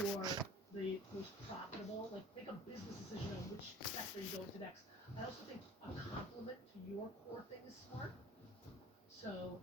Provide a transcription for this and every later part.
for the most profitable. Like, make a business decision on which sector you go into next. I also think a complement to your core thing is smart. So,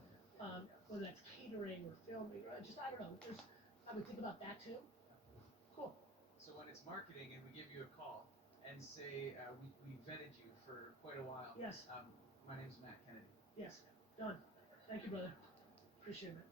whether that's catering or filming, or just, I don't know. I would think about that too. Cool. So when it's marketing and we give you a call and say we vetted you for quite a while. Yes. My name's Matt Kennedy. Yes. Done. Thank you, brother. Appreciate it, man.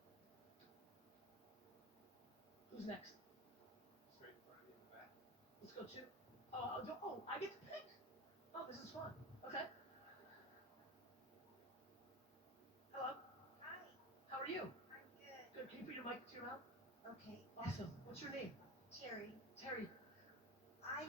Who's next? Straight in front of you in the back. Let's go to. I get to pick. Oh, this is fun. Okay. Hello. Hi, How are you? I'm good. Good. Can you put your mic to your mouth? Okay. Awesome. What's your name? Terry, Terry. I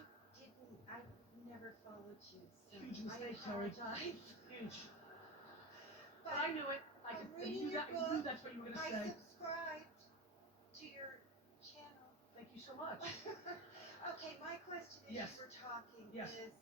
never followed you, so Huge mistake, I Terry. apologize. Huge. But But I knew it. I'm You reading knew your that. You knew book. that's what you were gonna I say. subscribed to your channel. Thank you so much. Okay, my question as Yes. you were talking Yes. is,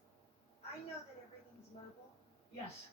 I know that everything's mobile, Yes.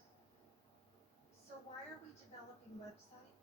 so why are we developing websites?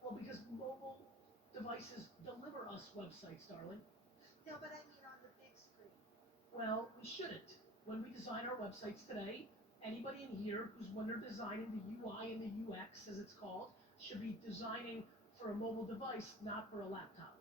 Well, because mobile devices deliver us websites, darling. No, but I mean on the big screen. Well, we shouldn't. When we design our websites today, anybody in here when they're designing the UI and the UX, as it's called, should be designing for a mobile device, not for a laptop.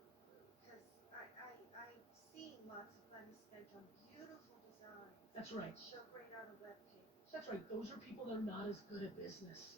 Because I've seen lots of money spent on beautiful designs. That's right. That show great on a web page. That's right. Those are people that are not as good at business.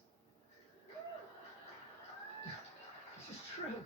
This is true.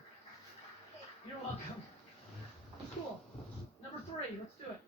You're welcome. Cool. Number 3. Let's do it.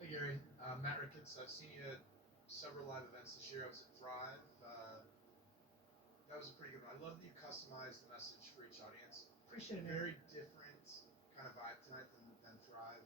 Hey Gary, Matt Ricketts. I've seen you at several live events this year. I was at Thrive. That was a pretty good one. I love that you customized the message for each audience. Appreciate it, man. Very different kind of vibe tonight than Thrive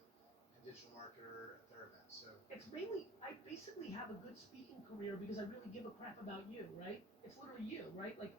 and Digital Marketer at their event. So It's mainly, I basically have a good speaking career because I really give a crap about you, right? It's literally you, right? Like,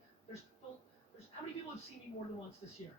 how many people have seen me more than once this year?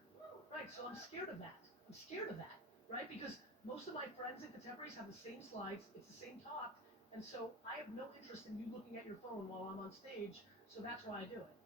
Right, so I'm scared of that. I'm scared of that, right? Because most of my friends at Contemporaries have the same slides, it's the same talk, and so I have no interest in you looking at your phone while I'm on stage, so that's why I do it.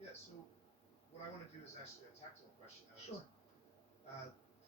yeah, so what I want to do is actually a tactical question. Sure.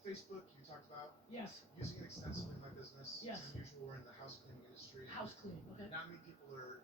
Facebook, you talked about. Yes. Using it extensively in my business. Yes. It's unusual. We're in the house cleaning industry. House cleaning, okay. Not many people are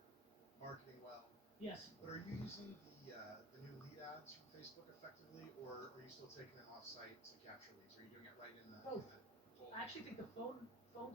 marketing well. Yes. But are you using the new lead ads from Facebook effectively, or are you still taking them off-site to capture leads? Are you doing it right in the Both. cold? I actually think the phone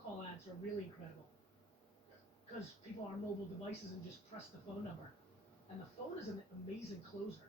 call ads are really incredible. Okay. Because people are on mobile devices and just press the phone number. And the phone is an amazing closer.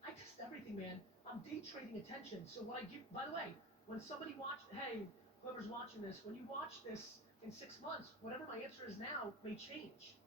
I test everything, man. I'm day trading attention. So what I give, by the way, when somebody whoever's watching this, when you watch this in 6 months, whatever my answer is now may change.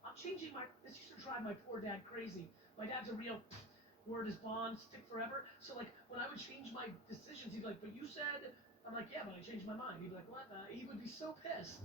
I'm changing this used to drive my poor dad crazy. My dad's a real word is bond, stick forever. So like when I would change my decisions, he'd be like, but you said, I'm like, yeah, but I changed my mind. He'd be like, what? He would be so pissed.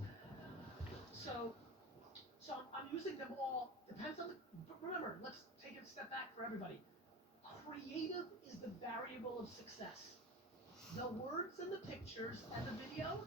So I'm using them all. Depends on but remember, let's take it a step back for everybody. Creative is the variable of success. The words and the pictures and the video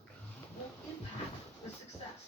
will impact the success.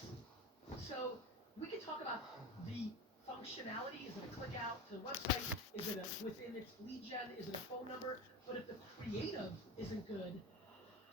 So we can talk about the functionality. Is it a click out to the website? Is it within its lead gen? Is it a phone number? But if the creative isn't good,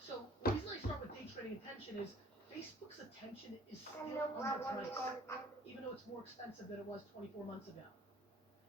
so the reason I start with day trading attention is Facebook's attention is still underpriced, even though it's more expensive than it was 24 months ago.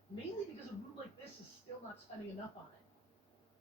Mainly because a room like this is still not spending enough on it.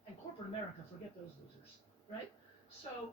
And corporate America, forget those losers, right? So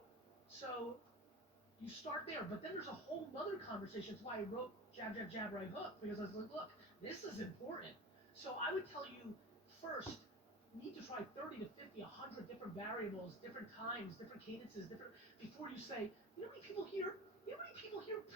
you start there, but then there's a whole other conversation. That's why I wrote Jab, Jab, Jab, Right Hook, because I was like, look, this is important. So I would tell you first, you need to try 30 to 50, 100 different variables, different times, different cadences, before you say, you know how many people here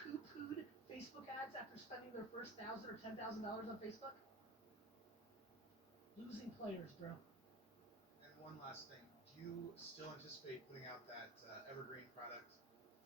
poo-pooed Facebook ads after spending their first $1,000 or $10,000 on Facebook? Losing players, bro. And one last thing, do you still anticipate putting out that evergreen product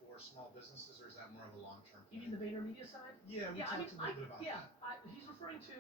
for small businesses, or is that more of a long-term plan? You mean the VaynerMedia side? Yeah, we talked a little bit about that. He's referring to,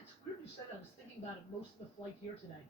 it's weird you said that. I was thinking about it most of the flight here today.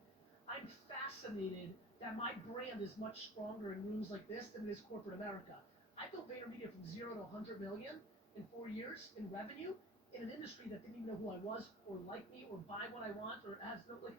I'm fascinated that my brand is much stronger in rooms like this than it is corporate America. I built VaynerMedia from 0 to 100 million in 4 years in revenue in an industry that didn't even know who I was or like me or buy what I want or has no, like,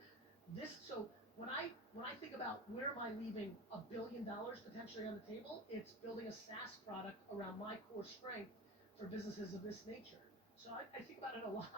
this. So when I think about where am I leaving $1 billion potentially on the table, it's building a SaaS product around my core strength for businesses of this nature. So I think about it a lot.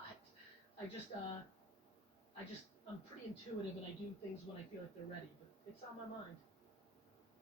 I just I'm pretty intuitive and I do things when I feel like they're ready, but it's on my mind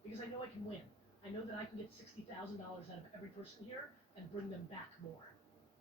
because I know I can win. I know that I can get $60,000 out of every person here and bring them back more.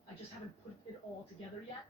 I just haven't put it all together yet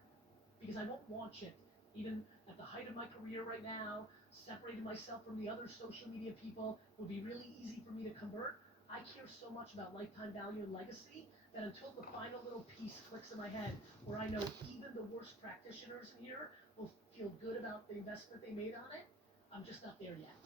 because I won't launch it even at the height of my career right now. Separating myself from the other social media people would be really easy for me to convert. I care so much about lifetime value and legacy that until the final little piece clicks in my head where I know even the worst practitioners in here will feel good about the investment they made on it, I'm just not there yet.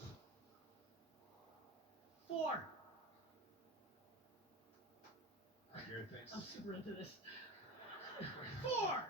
4. Jared, thanks. I'm super into this. 4.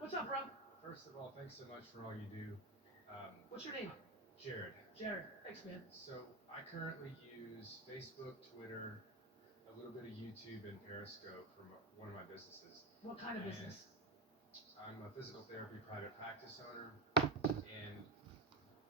What's up, bro? First of all, thanks so much for all you do. What's your name? Jared. Jared. Thanks, man. So I currently use Facebook, Twitter, a little bit of YouTube, and Periscope for one of my businesses. What kind of And business? I'm a physical therapy private practice owner, and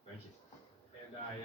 thank you. And I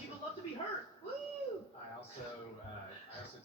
People also love to be heard. Woo! I also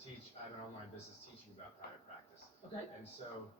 teach. I have an online business teaching about private practice. Okay. And so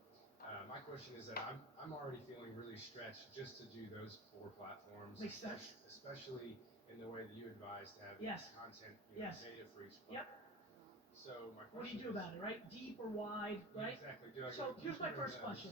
my question is that I'm already feeling really stretched just to do those 4 platforms. Makes sense. Especially in the way that you advise to have Yes. content Yes. native for each Yep. platform. So my question What do you do about it, right? Deep or wide, Yeah, right? exactly. Do I So go here's my deeper in first those? question.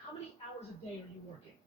How many hours a day are you working?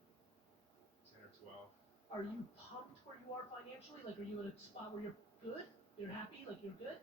10 or 12. Are you pumped where you are financially? Like, are you at a spot where you're good? You're happy? Like, you're good?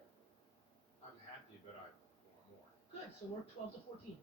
I'm happy, but I want more. Good. So work 12 to 14.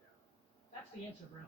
Yeah. That's the answer, bro.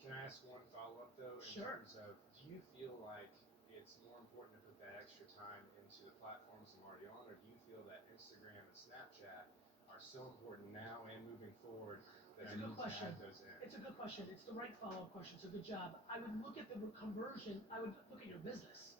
Can I ask one follow-up though? In Sure. terms of, do you feel like it's more important to put that extra time into the platforms I'm already on, or do you feel that Instagram and Snapchat are so important now and moving forward that It's I a good need question. to add those in? It's a good question. It's the right follow-up question. So good job. I would look at the conversion. I would look at your business.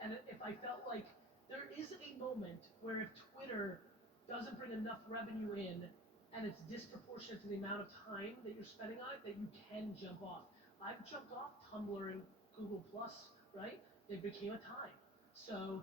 And if I felt like there is a moment where if Twitter doesn't bring enough revenue in and it's disproportionate to the amount of time that you're spending on it, that you can jump off. I've jumped off Tumblr and Google Plus, right? They became a time. So,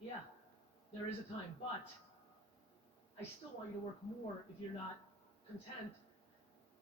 yeah, there is a time. But I still want you to work more if you're not content.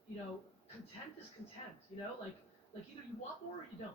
Content is content, like either you want more or you don't.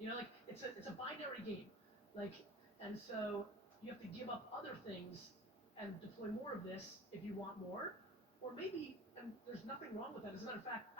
Like it's a binary game. And so you have to give up other things and deploy more of this if you want more. Or maybe, and there's nothing wrong with that. As a matter of fact,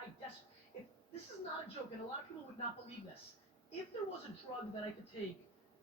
if this is not a joke, and a lot of people would not believe this. If there was a drug that I could take,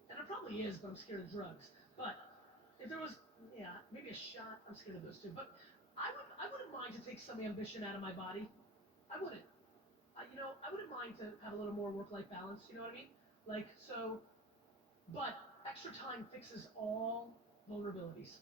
and there probably is, but I'm scared of drugs. But if there was, maybe a shot, I'm scared of those too. But I wouldn't mind to take some ambition out of my body. I wouldn't. I wouldn't mind to have a little more work-life balance. You know what I mean? But extra time fixes all vulnerabilities.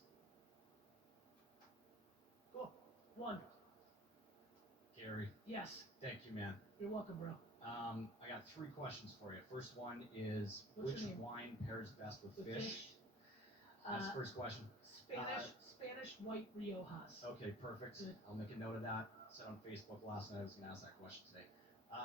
Cool. 1. Gary, Yes. thank you, man. You're welcome, bro. I got 3 questions for you. First one is, What's which your name? wine pairs best with The fish? That's the first question. Spanish white Riojas. Okay, perfect. Good. I'll make a note of that. Said on Facebook last night I was going to ask that question today.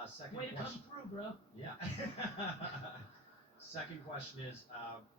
Second Way to come question. through, bro. Yeah. Second question is,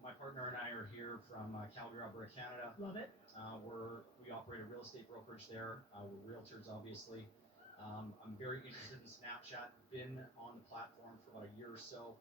my partner and I are here from Calgary, Alberta, Canada. Love it. We operate a real estate brokerage there. We're realtors, obviously. I'm very interested in Snapchat. Been on the platform for about a year or so.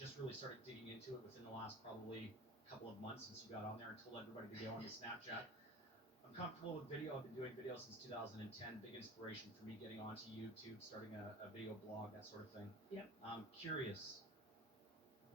Just really started digging into it within the last probably couple of months since you got on there and told everybody to go onto Snapchat. I'm comfortable with video. I've been doing video since 2010. Big inspiration for me getting onto YouTube, starting a video blog, that sort of thing. Yep. I'm curious,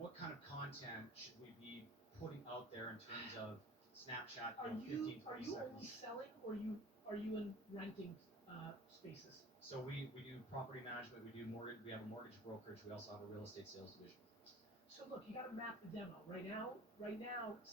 what kind of content should we be putting out there in terms of Snapchat? Are 15, 20 you only seconds. selling, or are you in renting spaces? So we do property management. We do mortgage. We have a mortgage brokerage. We also have a real estate sales division. So look, you got to map the demo. Right now,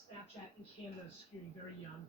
Snapchat in Canada is skewing very young.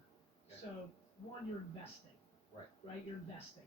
Okay. So one, you're investing. Right. Right, you're investing.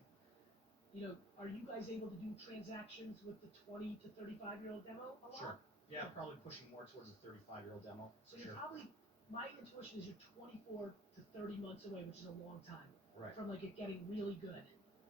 Are you guys able to do transactions with the 20 to 35-year-old demo a lot? Sure. Yeah, probably pushing more towards a 35-year-old demo. So For you're sure. probably, my intuition is you're 24 to 30 months away, which is a long time Right. from it getting really good.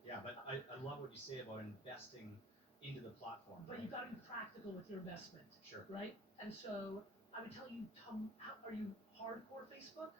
Yeah, but I love what you say about investing into the platform. But you've got to be practical with your investment, Sure. right? And so I would tell you, are you hardcore Facebook?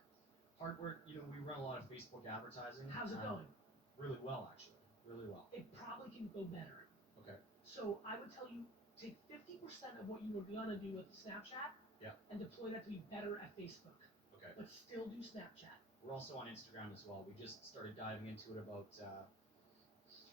Hardware, we run a lot of Facebook advertising. How's it going? Really well, actually. Really well. It probably can go better. Okay. So I would tell you, take 50% of what you were gonna do with Snapchat Yeah. and deploy that to be better at Facebook, Okay. but still do Snapchat. We're also on Instagram as well. We just started diving into it about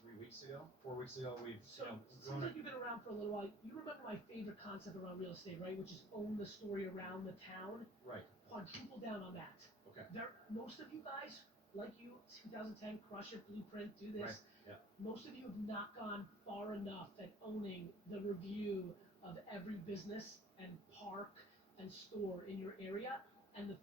3 weeks ago, 4 weeks ago. We've So it seems grown like you've been around for a little while. You remember my favorite concept around real estate, right? Which is own the story around the town. right. Quadruple down on that. Okay. Most of you guys, like you, 2010, crush it, blueprint, do this. Right. Yeah. Most of you have not gone far enough at owning the review of every business and park and store in your area. And the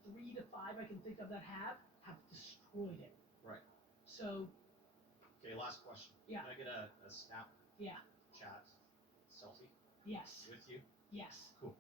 3 to 5 I can think of that have destroyed it. Right. So, Okay. Last question. Yeah. Can I get a Snap yeah, chat selfie yes, with you? yes. Cool.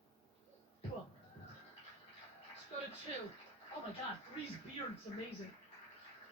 Cool. Let's go to 2. Oh my God, 3's beard's amazing.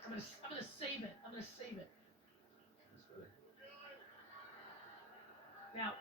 I'm gonna save it. I'm gonna save it. Thanks, brother. Now,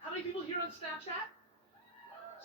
how many people here on Snapchat?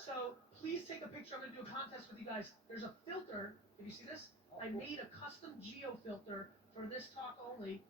So please take a picture. I'm gonna do a contest with you guys. There's a filter. Have you see this? Oh, I cool. made a custom geo filter for this talk only.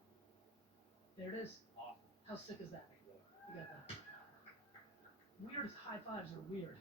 There it is. Awesome. How sick is that? You got that. Weird high fives are weird.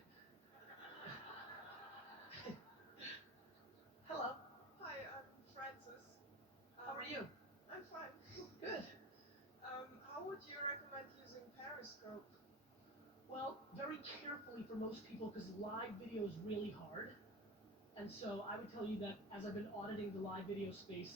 Hello. Hi, I'm Francis. How are you? I'm fine. Good. How would you recommend using Periscope? Well, very carefully for most people because live video is really hard. And so I would tell you that as I've been auditing the live video space,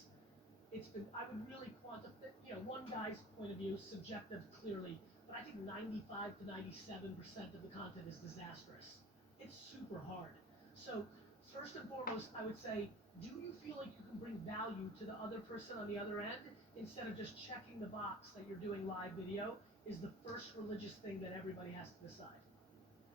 I would really quantify, one guy's point of view, subjective clearly, but I think 95 to 97% of the content is disastrous. It's super hard. So first and foremost, I would say, do you feel like you can bring value to the other person on the other end instead of just checking the box that you're doing live video is the first religious thing that everybody has to decide.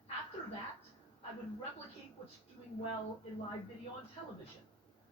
After that, I would replicate what's doing well in live video on television.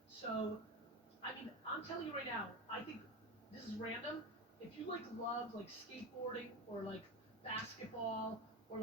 So, I'm telling you right now, I think this is random. If you love skateboarding or basketball or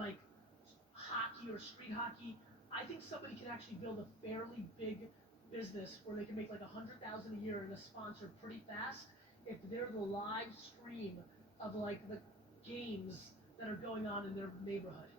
hockey or street hockey, I think somebody can actually build a fairly big business where they can make $100,000 a year and a sponsor pretty fast if they're the live stream of the games that are going on in their neighborhood.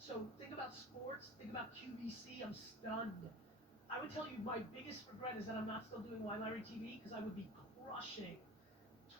So think about sports, think about QVC, I'm stunned. I would tell you my biggest regret is that I'm not still doing Wine Library TV because I would be crushing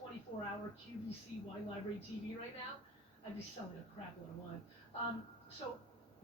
24-hour QVC Wine Library TV right now. I'd be selling a crap load of wine. So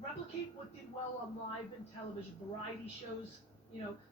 replicate what did well on live and television, variety shows,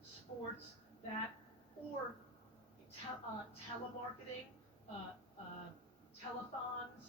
sports, that, or telemarketing, telethons,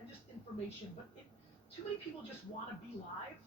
and just information. But too many people just want to be live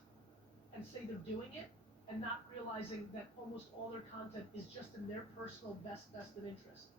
and say they're doing it and not realizing that almost all their content is just in their personal vested interest.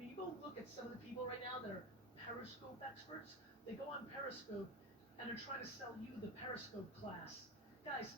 You go look at some of the people right now that are Periscope experts. They go on Periscope and they're trying to sell you the Periscope class. Guys,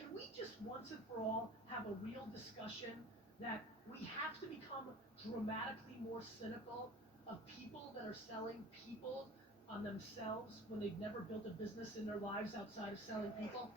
can we just once and for all have a real discussion that we have to become dramatically more cynical of people that are selling people on themselves when they've never built a business in their lives outside of selling people?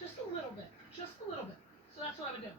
Just a little bit. Just a little bit. So that's what I would do.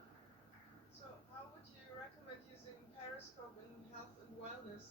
So how would you recommend using Periscope in health and wellness?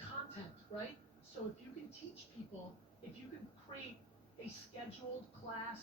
Content, right? So if you can teach people, if you can create a scheduled class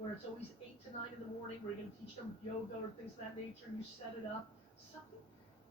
where it's always 8 to 9 in the morning, where you're going to teach them yoga or things of that nature, and you set it up, something.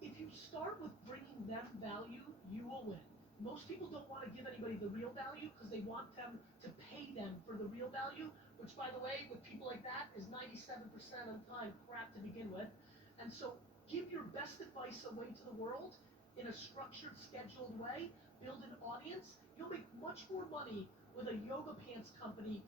If you start with bringing them value, you will win. Most people don't want to give anybody the real value because they want them to pay them for the real value, which, by the way, with people like that is 97% of the time crap to begin with. And so give your best advice away to the world in a structured, scheduled way, build an audience. You'll make much more money with a yoga pants company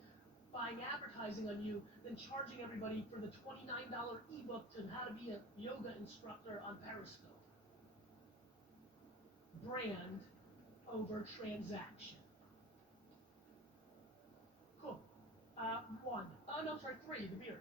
buying advertising on you than charging everybody for the $29 ebook to how to be a yoga instructor on Periscope. Brand over transaction. Cool. 1. Oh, no, sorry, 3, the beard.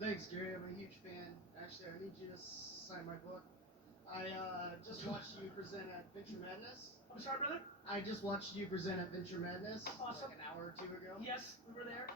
Thanks, Gary. I'm a huge fan. Actually, I need you to sign my book. I just watched you present at Venture Madness. I'm sorry, brother? I just watched you present at Venture Madness Awesome. like an hour or two ago. Yes, we were there.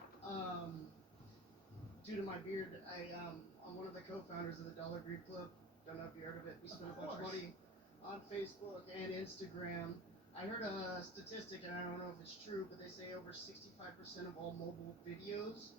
Due to my beard, I'm one of the co-founders of the Dollar Greed Club. Don't know if you heard of it. We spend a bunch of course. money on Facebook and Instagram. I heard a statistic, and I don't know if it's true, but they say over 65% of all mobile videos,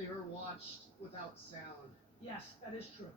they are watched without sound. Yes, that is true.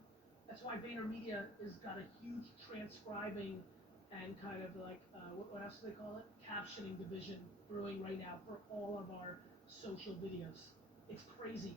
That's why VaynerMedia has got a huge transcribing and kind of like, what else do they call it? Captioning division brewing right now for all of our social videos. It's crazy.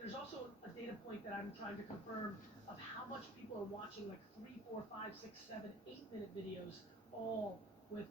There's also a data point that I'm trying to confirm of how much people are watching like 3, 4, 5, 6, 7, 8-minute videos, all with,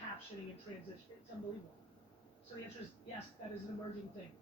captioning and transition. It's unbelievable. So the answer is yes, that is an emerging thing.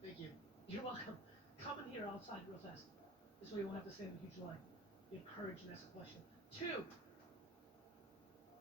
Thank you. You're welcome. Come in here outside real fast. This way you won't have to stand in a huge line. You have courage and ask a question. 2.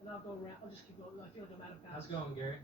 And I'll go around. I'll just keep going. I feel like I'm out of bounds. How's it going, Gary?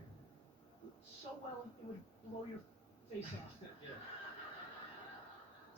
So well, it would blow your face off. Good.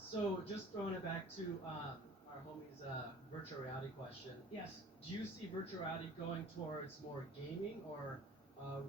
So just throwing it back to our homie's virtual reality question. Yes. Do you see virtual reality going towards more gaming or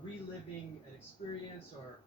reliving an experience or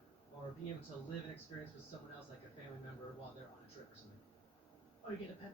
being able to live an experience with someone else, like a family member, while they're on a trip or something? Oh, you get a pen?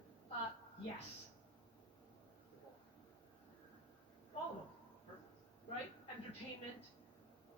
Yes. All of them. Perfect. Right? Entertainment.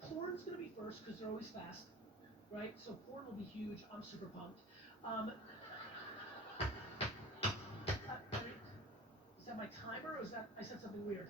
Porn's going to be first because they're always fast. Right? So porn will be huge. I'm super pumped. Is that my timer or is that I said something weird?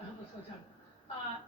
I hope that's my timer.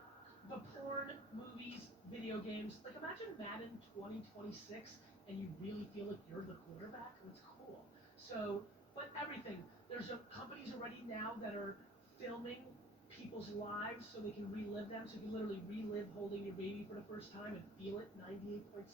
But porn, movies, video games. Like imagine Madden 2026 and you really feel like you're the quarterback. That's cool. So, but everything. There's companies already now that are filming people's lives so they can relive them. So you can literally relive holding your baby for the first time and feel it 98.6%.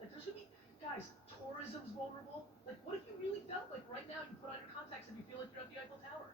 Like there's gonna be, guys, tourism's vulnerable. Like what if you really felt like right now you put on your contacts and you feel like you're at the Eiffel Tower?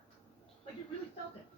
Like you really felt it.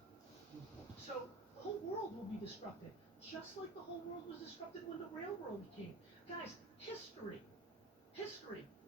So the whole world will be disrupted. Just like the whole world was disrupted when the railroad came. Guys, history.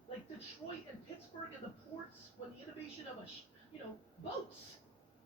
Like Detroit and Pittsburgh and the ports when the innovation of boats.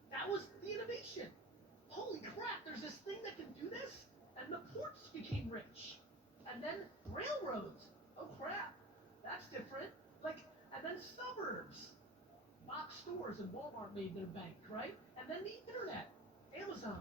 That was the innovation. Holy crap, there's this thing that can do this? And the ports became rich. And then railroads. Oh crap, that's different. And then suburbs. Box stores and Walmart made their bank, right? And then the internet. Amazon.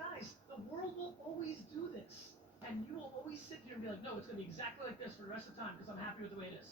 Guys, the world will always do this. And you will always sit here and be like, no, it's going to be exactly like this for the rest of the time because I'm happy with the way it is.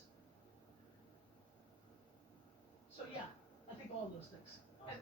So yeah, I think all of those things. Awesome.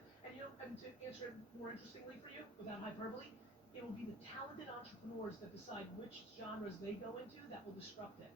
And to answer it more interestingly for you, without hyperbole, it will be the talented entrepreneurs that decide which genres they go into that will disrupt it.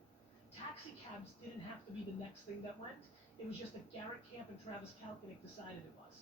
Taxi cabs didn't have to be the next thing that went. It was just that Garrett Camp and Travis Kalanick decided it was.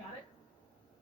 Got it?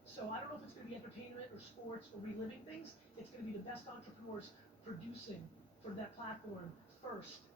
So I don't know if it's going to be entertainment or sports or reliving things. It's going to be the best entrepreneurs producing for that platform first.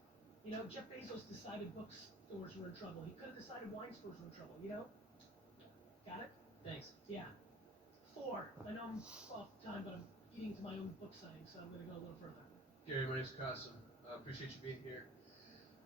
Jeff Bezos decided bookstores were in trouble. He could have decided wine stores were in trouble, Got it? Thanks. Yeah. 4. I know I'm off time, but I'm eating to my own book signing, so I'm going to go a little further. Gary, my name's Casa. Appreciate you being here.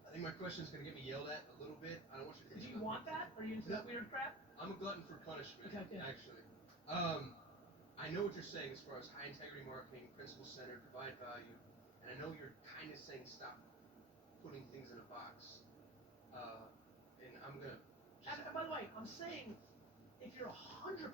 I think my question is going to get me yelled at a little bit. I don't want you to. Do you want that? Are you into that weird crap? I'm a glutton for punishment, Okay, yeah. actually. I know what you're saying as far as high integrity marketing, principle centered, provide value, and I know you're kind of saying stop putting things in a box. And I'm gonna. And by the way, I'm saying if you're 100%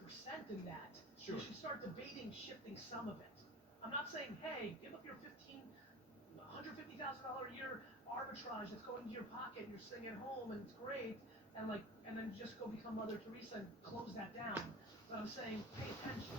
in that, Sure. you should start debating shifting some of it. I'm not saying, hey, give up your $150,000 a year arbitrage that's going into your pocket and you're sitting at home and it's great, and then just go become Mother Teresa and close that down. But I'm saying, pay attention.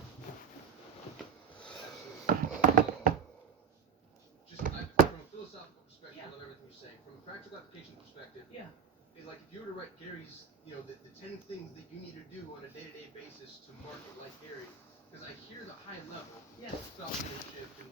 From a philosophical perspective, Yeah. I love everything you're saying. From a practical application perspective, Yeah. it's like if you were to write Gary's, the 10 things that you need to do on a day-to-day basis to market like Gary, because I hear the high level Yeah. thought leadership and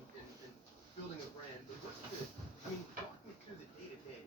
building a brand, but walk me through the day-to-day.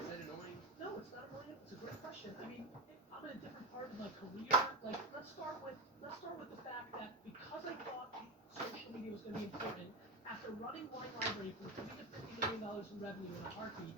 Is that annoying? No, it's not annoying. It's a great question. I mean, I'm in a different part of my career. Let's start with the fact that because I thought social media was going to be important, after running Wine Library from $3 to $50 million in revenue in a heartbeat,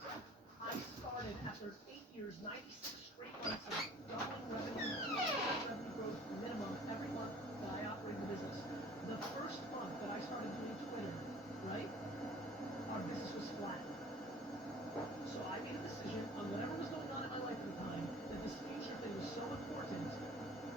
I started after 8 years, 96 straight months of doubling revenue, 2% revenue growth minimum every month that I operated the business. The first month that I started doing Twitter, right, our business was flat. So I made a decision on whatever was going on in my life at the time that this future thing was so important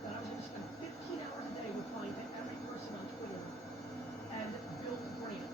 that I was going to spend 15 hours a day replying to every person on Twitter and build a brand,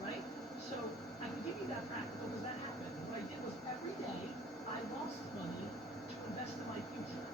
right? So I can give you that practical because that happened. What I did was every day I lost money to invest in my future.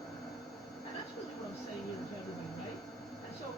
And that's really what I'm saying here to everybody, right? And so,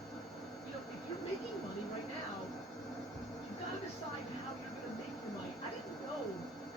you know, if you're making money right now, you've got to decide how you're going to make your money. I didn't know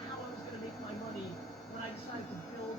how I was going to make my money when I decided to build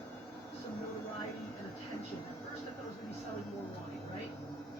some notoriety and attention. At first, I thought I was going to be selling more wine, right?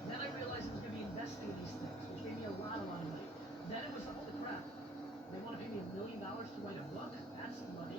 Then I realized I was going to be investing in these things, which made me a lot of money. Then it was, holy crap, they want to pay me $1 million to write a book? That's some money.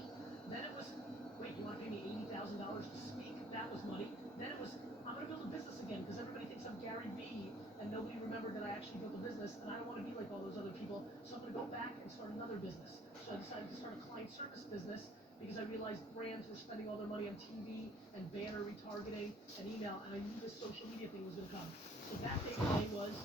Then it was, wait, you want to pay me $80,000 to speak? That was money. Then it was, I'm going to build a business again because everybody thinks I'm Gary Vee and nobody remembered that I actually built a business and I don't want to be like all those other people. So I'm going to go back and start another business. So I decided to start a client service business because I realized brands were spending all their money on TV and banner retargeting and email, and I knew this social media thing was going to come. So that big day was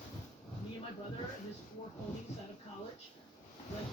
me and my brother and his 4 ponies out of college, like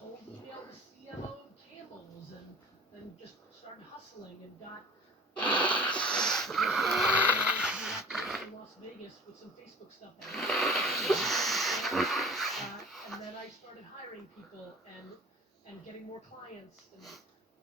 cold email the CMO of Campbell's and just started hustling and got in Las Vegas with some Facebook stuff. And then I started hiring people and getting more clients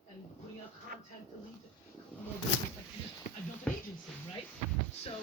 and putting out content to lead to more business. I built an agency, right? So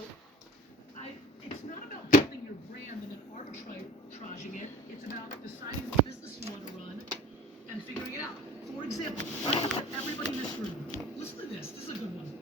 it's not about building your brand and then arbitraging it. It's about deciding what business you want to run and figuring it out. For example, I want everybody in this room, listen to this. This is a good one.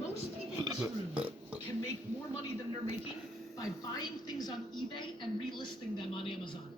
Most people in this room can make more money than they're making by buying things on eBay and relisting them on Amazon.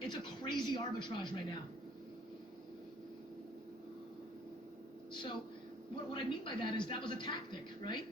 It's a crazy arbitrage right now. So what I mean by that is that was a tactic, right?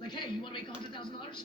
Like, hey, you want to make $100,000?